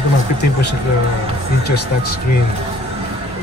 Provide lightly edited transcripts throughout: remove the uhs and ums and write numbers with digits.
Ito mga 15% inches touchscreen.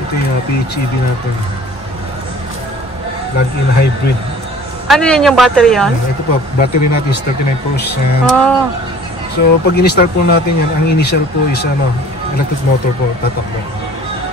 Ito yung PHEV natin. Plug-in hybrid. Ano yun yung battery yun? Ito po, battery natin is 39%. Oh. So, pag in-start po natin yan, ang initial po is electric motor po, tatakbo.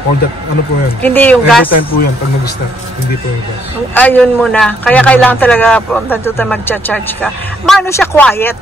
All that, ano po yan? Hindi yung gas? Every time po yan, pag nag-start, hindi po yung gas. Ayun muna. Kaya kailangan talaga po, mag-charge ka. Maano siya quiet?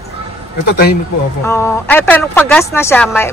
Ito, tahimik po ako. Oh. Pero pag gas na siya, may...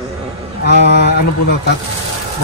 ano po na,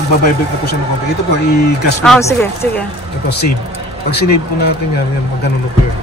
magbabibrate na po siya ng konti. Ito po, i-gas po. Oh, sige, sige. Ito, save. Pag sinave po natin yan, magganun po yan.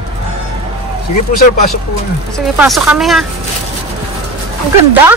Sige po sir, pasok po yan. Sige, pasok kami ha. Ang ganda.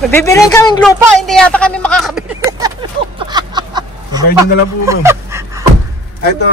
Magbibiling kaming lupa, hindi yata kami makakabili ng lupa. Sabay nyo na lang po ma'am.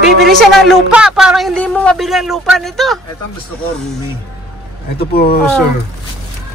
Bibili siya ng lupa, parang hindi mo mabili ang lupa nito. Ito ang gusto ko, roomy. Ito po sir,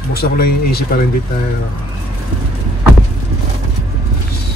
buksan ko lang yung AC para hindi tayo.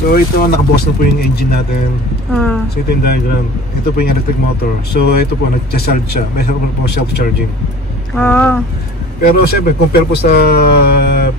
So ito, nakabukas na po yung engine natin. So ito yung diagram. Ito po yung electric motor. So ito po, nag-charge siya. May po self-charging. Pero siyempre, compare po sa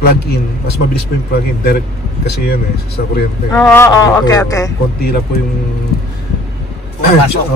plug-in, mas mabilis po yung plug-in. Direct kasi yun sa kuryente. Okay. Konti lang po yung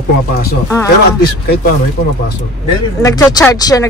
pumapasok. Pero at least, kahit paano, pumapasok. Nagcha-charge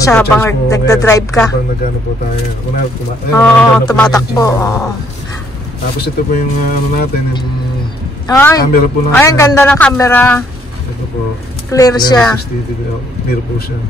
siya habang nagda-drive ka. Habang nag-ano po tayo. Tumatakbo. Tapos ito po yung natin, yung camera po natin. Ay, ang ganda ng camera. Ito po. Clear siya. Clear po siya.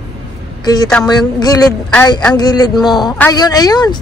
Kikita mo yung gilid, ang gilid mo. Ayun.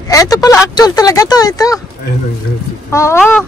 Ito pala, actual talaga to, ito. Ayun ang gilid. Oo.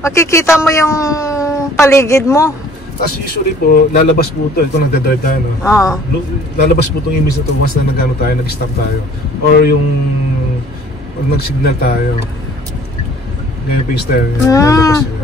Makikita mo yung paligid mo. Tapos usually po, lalabas po ito. Ito nagdadrive tayo, no? Oo. Lalabas po itong image na ito once na nag-stop tayo. Or yung pag nag-signal tayo. Ganyan po yung style niya. Lalabas niya.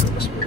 Lalabas po.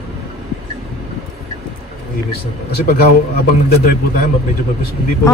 Image na po. Kasi pag habang nagdadrive po tayo, medyo mabis. Hindi po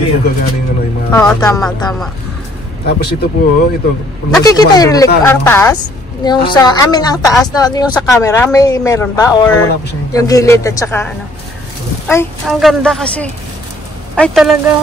gagaling yung mga... Oo, tama. Tapos ito po, ito. Nakikita yung ang taas? Yung sa, ang taas na, yung sa camera, meron ba? Or yung gilid at saka ano? Ay, ang ganda kasi. Ay, talagang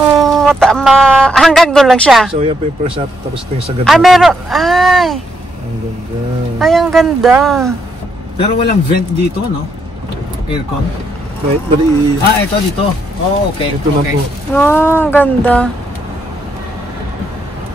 hanggang doon lang siya. So, yan po yung first up, tapos ito yung sagad. Meron. Ay. Ang ganda. Ay, ang ganda. Pero walang vent dito, no? Aircon? Right, but ito dito. Oh, okay. Ito lang po. Oh, ang ganda.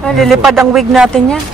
Ay, lilipad ang wig natin yan.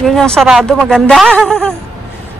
Yun yung sarado, maganda.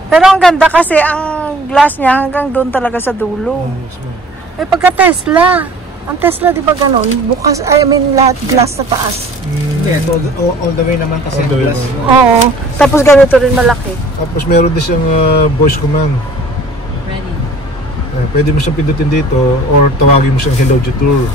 Pero ang ganda kasi ang glass niya hanggang doon talaga sa dulo. Ay, pagka Tesla. Ang Tesla, di ba ganon? Bukas, lahat glass sa taas. Yeah, all the way naman kasi ang glass. Oo. Tapos ganito rin malaki. Tapos meron din siyang voice command. Ready. Pwede mo siyang pindutin dito or tawagin mo siyang Hello Jetour.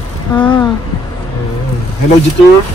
Hello Jetour.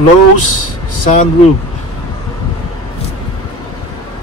Close sunroof.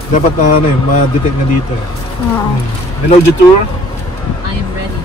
Dapat ma-detect na dito. Hello Jetour. I am ready.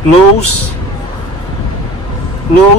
Close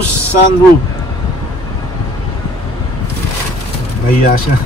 sunroof. Nahiya siya.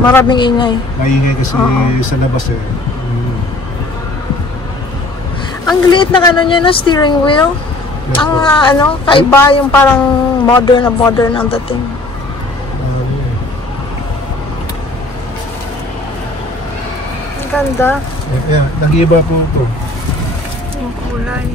Maraming ingay. Maingay kasi sa labas Ang liit na ano niya, no, steering wheel. Ang kaiba yung parang modern ang dating. Ang ganda. Nag-iba po ito. Yung kulay.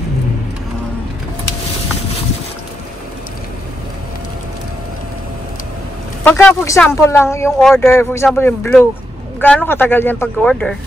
Pagka, for example lang, yung order, for example yung blue, gaano katagal yan pag-order?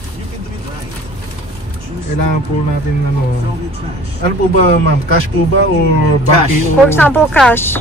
Kailangan po natin ano po ba ma'am? Cash po ba or banki? For example, cash.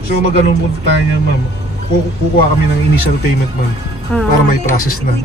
So mag-ano po tayo niya ma'am? Kukuha kami ng initial payment ma'am para may process na.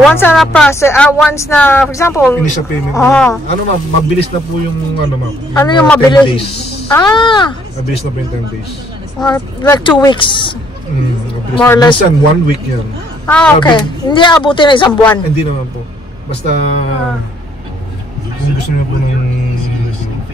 Once na for example, initial payment ma'am, mabilis na po yung ma'am. Ano yung mabilis? Mabilis na po yung 10 days. Like 2 weeks. More or less. Minsan 1 week yan. Okay. Hindi abutin na isang buwan. Hindi naman po. Basta kung gusto niyo po ng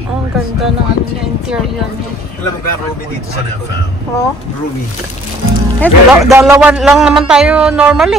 ang ganda ng interior niya. Alam mo ba, roomy dito sa likod? Oo. Roomy. Dalawa lang naman tayo normally.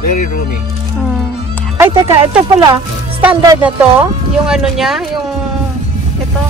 Very roomy. Ay, teka, ito pala. Standard na to. Yung ano niya, yung ito.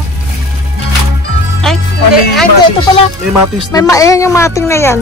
Ay, hindi. Ay, hindi. Ito pala. May matings May dito. ayan yung mating na yan.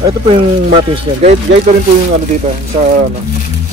Ito po yung matings niya. Gayto rin po yung ano dito sa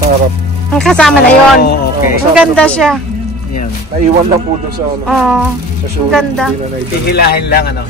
harap. Ang kasama na yon. Okay. Ang ganda siya. Yan. Naiwan lang po doon sa ano. Oo. Sa showroom. Ang ganda. Hindi na naidala. Hihilahin lang ano.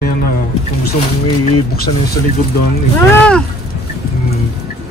Yan na, kung gusto mong ibuksan yung sa likod doon.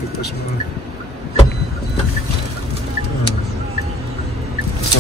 Ipos mo. So,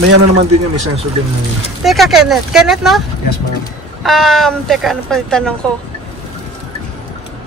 may ano naman din yung may sensor din. Teka, Kenneth. Kenneth, no? Yes, ma'am. Teka, ano pa yung tanong ko?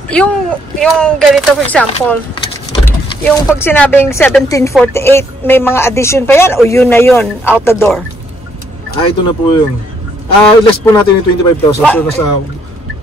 Yung ganito, for example, yung pag sinabing 1748, may mga addition pa yan o yun na yun, out the door? Ito na po yun. Less po natin yung 25,000. So, nasa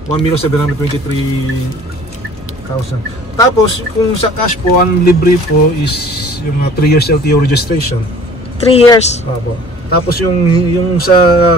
1,723,000. Tapos, kung sa cash po, ang libre po is yung 3 years LTO registration. 3 years. Opo. Tapos yung sa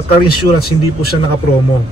car insurance, hindi po siya naka-promo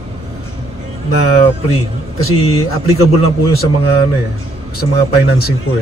na free. Kasi applicable lang po yun sa mga ano sa mga financing po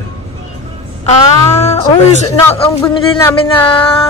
Ang bumili namin na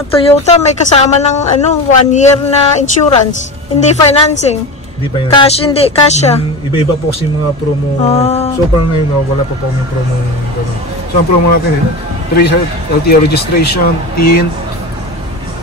Toyota, may kasama ng 1 year na insurance. Hindi financing. Hindi pa yun. Cash, hindi. Cash siya. Iba-iba po kasi mga promo. So parang ngayon, wala pa po yung promo. So ang promo natin, 3 LTO registration, tint.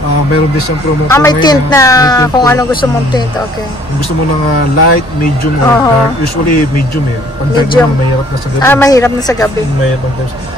Meron din siyang promo. May tint na kung ano gusto mong tint. Okay. Kung gusto mo ng light, medium, or dark. Usually medium Pag medium. Mahirap na sa gabi. Mahirap na sa gabi.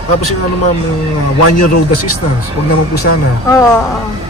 Tapos yung ma'am, yung 1-year road assistance. Huwag naman po sana.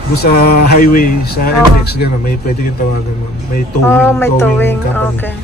Doon sa highway, sa NLEX, gano'n, may pwede yung tawagan mo. May towing. May towing. Company. Okay.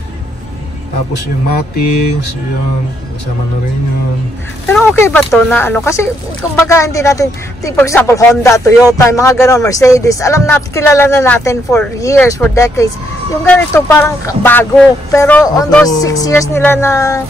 Tapos yung matings, yun, kasama na rin yun. Pero okay ba to na kasi kumbaga hindi natin, for example, Honda, Toyota, mga ganon, Mercedes, alam natin, kilala na natin for years, for decades. Yung ganito parang bago, pero on those 6 years nila na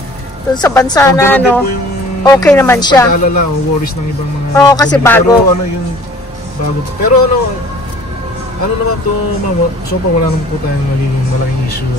dun sa bansa na okay naman siya. Pag-alala o worries ng ibang mga... kasi bago. Pero yung bago. Pero ano naman to, mama, so pa wala naman po tayong malaking issue.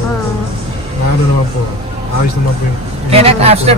Ano naman po, ayos naman po yung... Kenneth, after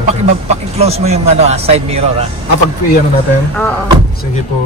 paki-close mo yung side mirror pag iyan natin? Oo. Sige po.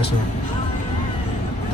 Ayos na.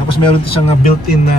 Tapos meron din siyang built-in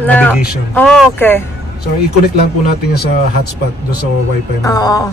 navigation. Okay. So i-connect lang po natin yan sa hotspot doon sa wifi mo. Oo.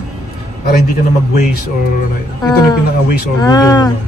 Para hindi ka na mag-Waze or... Ito na yung pinaka-Waze or Google naman.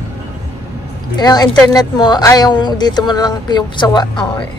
Yung internet mo, yung dito mo lang yung sa... Okay.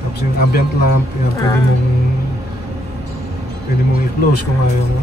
Tapos yung ambient lamp, pwede mong i-close kung ayaw mo.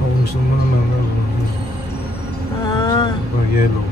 Kung gusto mo naman. Or yellow.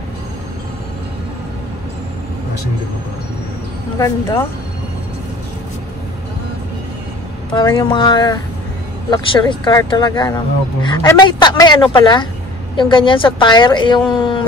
Kasi hindi ko pa. Ang ganda. Parang yung mga luxury car talaga. Ay, may ano pala? Yung ganyan sa tire, yung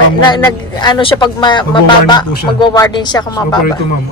siya pag mababa, magwa-warning siya kung mababa. So, ito ma'am,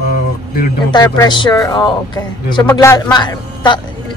yung tire pressure, okay. So,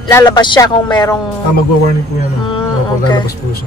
lalabas siya kung merong... magwa-warning po yan. Okay. Lalabas po siya.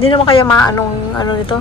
Hindi naman kaya nito,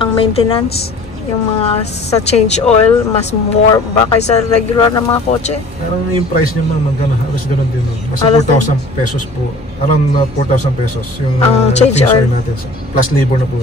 ang maintenance, yung mga sa change oil, mas more ba kaysa regular na mga kotse? Parang yung price niya ma'am, halos ganun din. Mas 4,000 pesos po. Around 4,000 pesos yung change oil natin. Plus labor na po.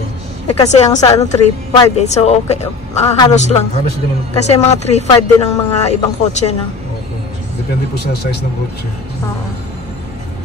Kasi ang sa 3.5 so okay, halos lang. Halos ganun po. Kasi mga 3.5 din ang mga ibang kotse na. Okay. Depende po sa size ng kotse.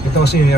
Ito kasi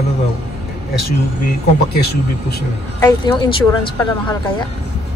SUV, compact SUV po siya. Ay, yung insurance pala mahal kaya?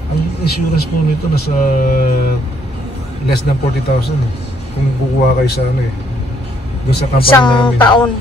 Ang insurance po nito nasa less than 40,000 kung kukuha kayo sa doon sa company namin. Isang taon?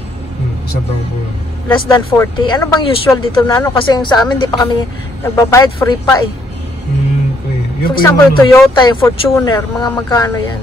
Isang taon po. Less than 40? Ano bang usual dito na kasi yung sa amin di pa kami nagbabayad, free pa Okay. For example, Toyota, yung Fortuner, mga magkano yan?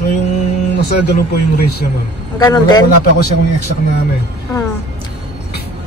So yung nasa ganun po yung range naman. Ganun din? Wala pa ako siya kung exact na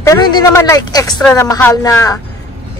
Pero hindi naman like extra na mahal na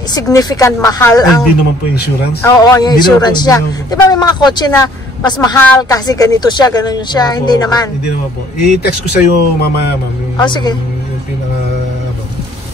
significant mahal ang... Hindi naman po insurance? Oo, yung insurance niya. Di ba may mga kotse na mas mahal kasi ganito siya, ganun siya. Hindi naman. Hindi naman po. I-text ko sa iyo mamaya, ma'am. Sige. Yung pinaka...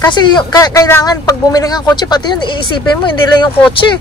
Kasi kailangan pag bumili ng kotse, pati yun, iisipin mo, hindi lang yung kotse.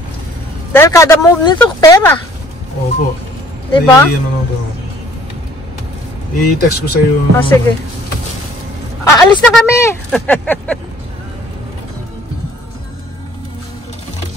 Dahil kada move nito, pera. Opo. Di ba? I-text ko sa iyo. Sige. Alis na kami!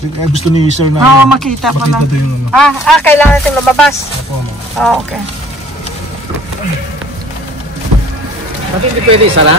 Gusto ni sir na Oo, makita pala. makita doon yung ano. Kailangan natin lumabas. Opo, ma'am. Okay. Bakit hindi pwede isara?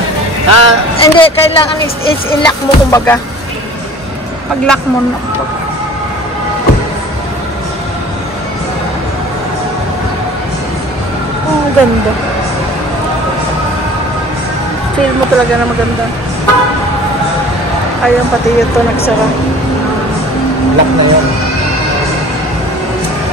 Hindi, kailangan i-lock mo kumbaga. Pag-lock mo na. Oh, ganda. Feel mo talaga na maganda. Ayun, pati ito nagsara. Lock na yan.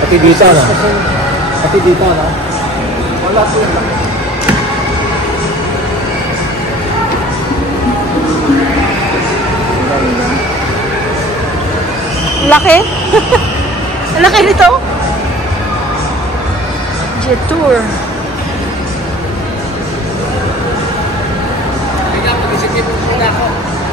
Pati dito, no? Pati dito, no? Wala po yun lang. Laki? Laki nito? Jet Tour.